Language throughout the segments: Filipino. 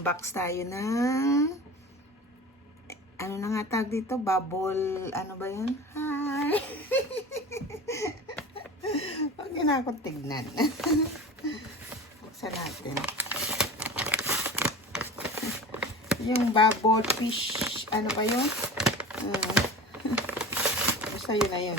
mag-unbox tayo ng ano na nga tag dito? Bubble, ano ba yun? Hi! Huwag yun ako tignan. Buksan natin. Yung bubble fish, ano ba yun? Basta yun na yun.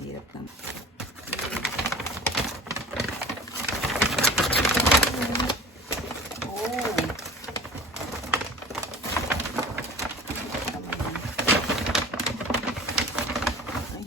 Hirap naman.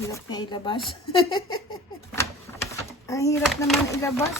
Hirap na ilabas. Ang hirap naman ilabas.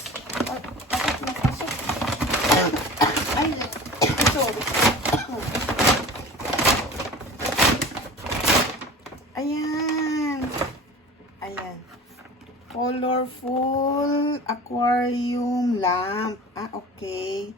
Bakit napasok? Ay, sorry. Ayan. Ayan. Colorful aquarium lamp. Okay.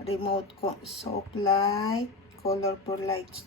Remote soap light. Colorful lights.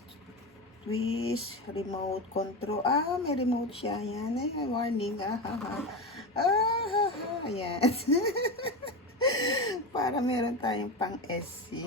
Twist, remote control. May remote siya. Ayan. Ay, warning. Ayan. Para meron tayong pang SC.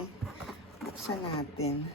Buksan natin.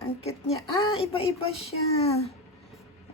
Ang cute niya. Iba-iba siya.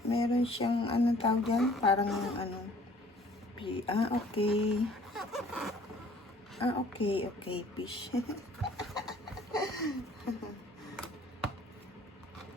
Meron siyang, anong tawag dyan? Parang, okay. Okay, fish.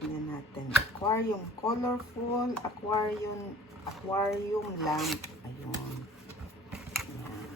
Tingnan natin. Aquarium. Colorful aquarium lamp. Ayun. Ayan.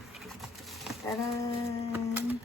Taran!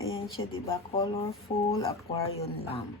Ayan siya, diba? Colorful aquarium lamp.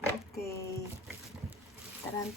Okay. Taran!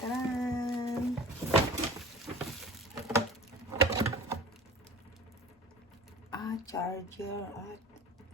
Charger.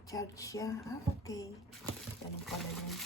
Charge siya. Okay. Ganun pala yun.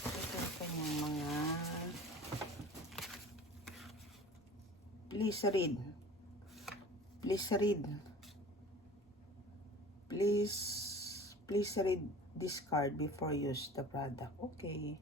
Ito yung kanyang mga Please read this card before use the product. Okay.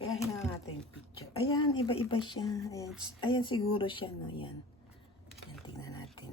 Kaya hinangan natin yung picture. Ayan, iba-iba siya. Ayan siguro siya, no? Ayan. Ayan, tingnan natin.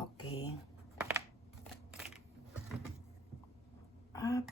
Okay.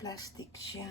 Plastic siya.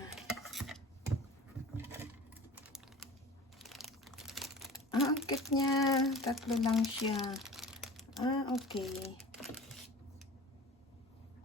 Ang cute niya. 3 lang siya. Okay.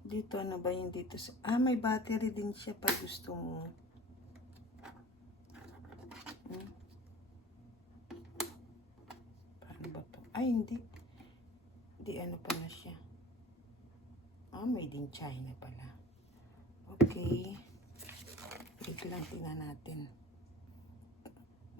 Dito, ano ba yung dito? May battery din siya pag gusto mo. Paano ba to? Hindi. Hindi, ano pala siya. Made in China pala. Okay. Dito lang tingnan natin.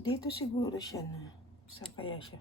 Dito siguro siya na. Saan kaya siya?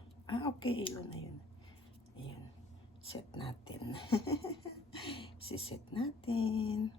Okay. Ayun na yun. Ayun. Set natin. Siset natin.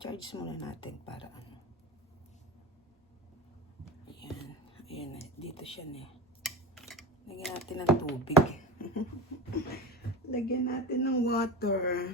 Charge muna natin para ano. Ayan. Ayan na. Dito siya na. Lagyan natin ng tubig. Lagyan natin ng water.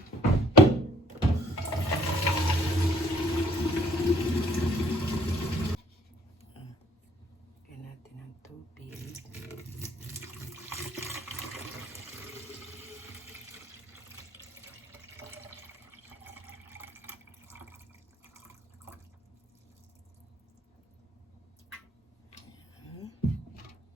Lagyan natin ng tubig.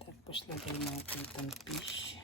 Tapos lagyan natin itong fish.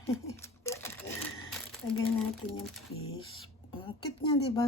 Lagyan natin yung fish. Ang cute niya, diba?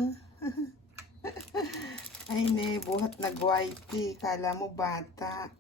Ay, buhat nag-whitey. Kala mo bata.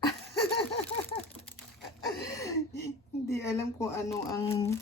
Hindi alam kung ano ang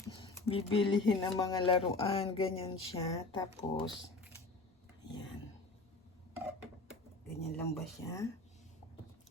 bibilihin ng mga laruan. Ganyan siya. Tapos, ayan. Ganyan lang ba siya?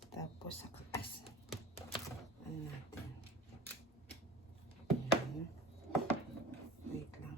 Tapos, sa kakas. Ano natin? Wait lang.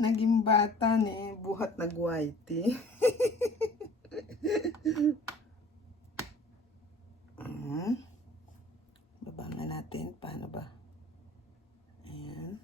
Naging bata buhat nag-whitey. Baba nga natin. Paano ba? Ayan.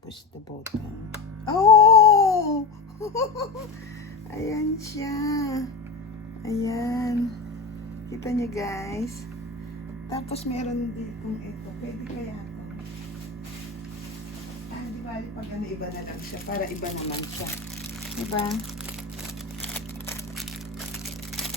Push the button. Oh! Ayan siya. Ayan. Kita niyo guys. Tapos meron dito ito. Pwede kaya ito. Di bali pag ano, iba na lang siya. Para iba naman siya. Diba?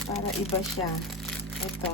Para iba siya. Ito.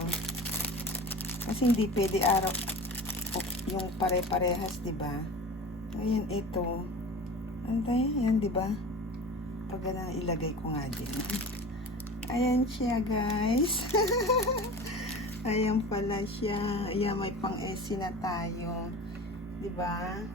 Kasi hindi pwede araw yung pare-parehas, diba? Ayan, ito. Antay, yan, diba? Pag na ilagay ko nga din. Ayan siya, guys. Ayan pala siya. Ayan, may pang-AC na tayo. Diba?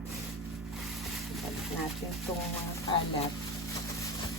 Balik natin itong mga kalat.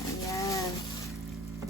Ayan.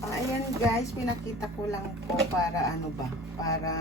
Ayan, guys. Pinakita ko lang po para ano ba? Para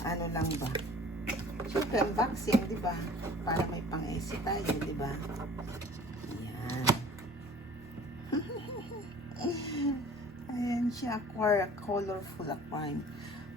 ano lang ba? Super unboxing, diba? Para may pang-AC tayo, diba? Ayan. Ayan siya, colorful aquarium.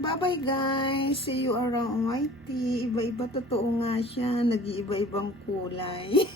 Bye-bye guys! See you around YT. Iba-iba, totoo nga siya. Nag-iiba-ibang kulay.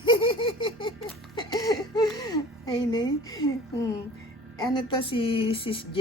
Ayun Ano to si Sis J.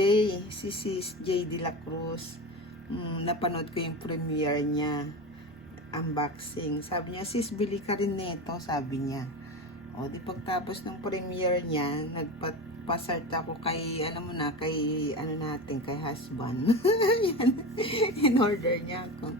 Si Sis J de la Cruz. Napanood ko yung premiere niya. Unboxing. Sabi niya, sis, bili ka rin nito. Sabi niya. O, di pagtapos ng premiere niya, nagpasart ako kay, alam mo na, kay, ano natin, kay husband. Yan. In-order niya ako.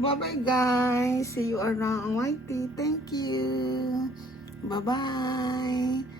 Bye-bye, guys. See you around YT. Thank you. Bye-bye.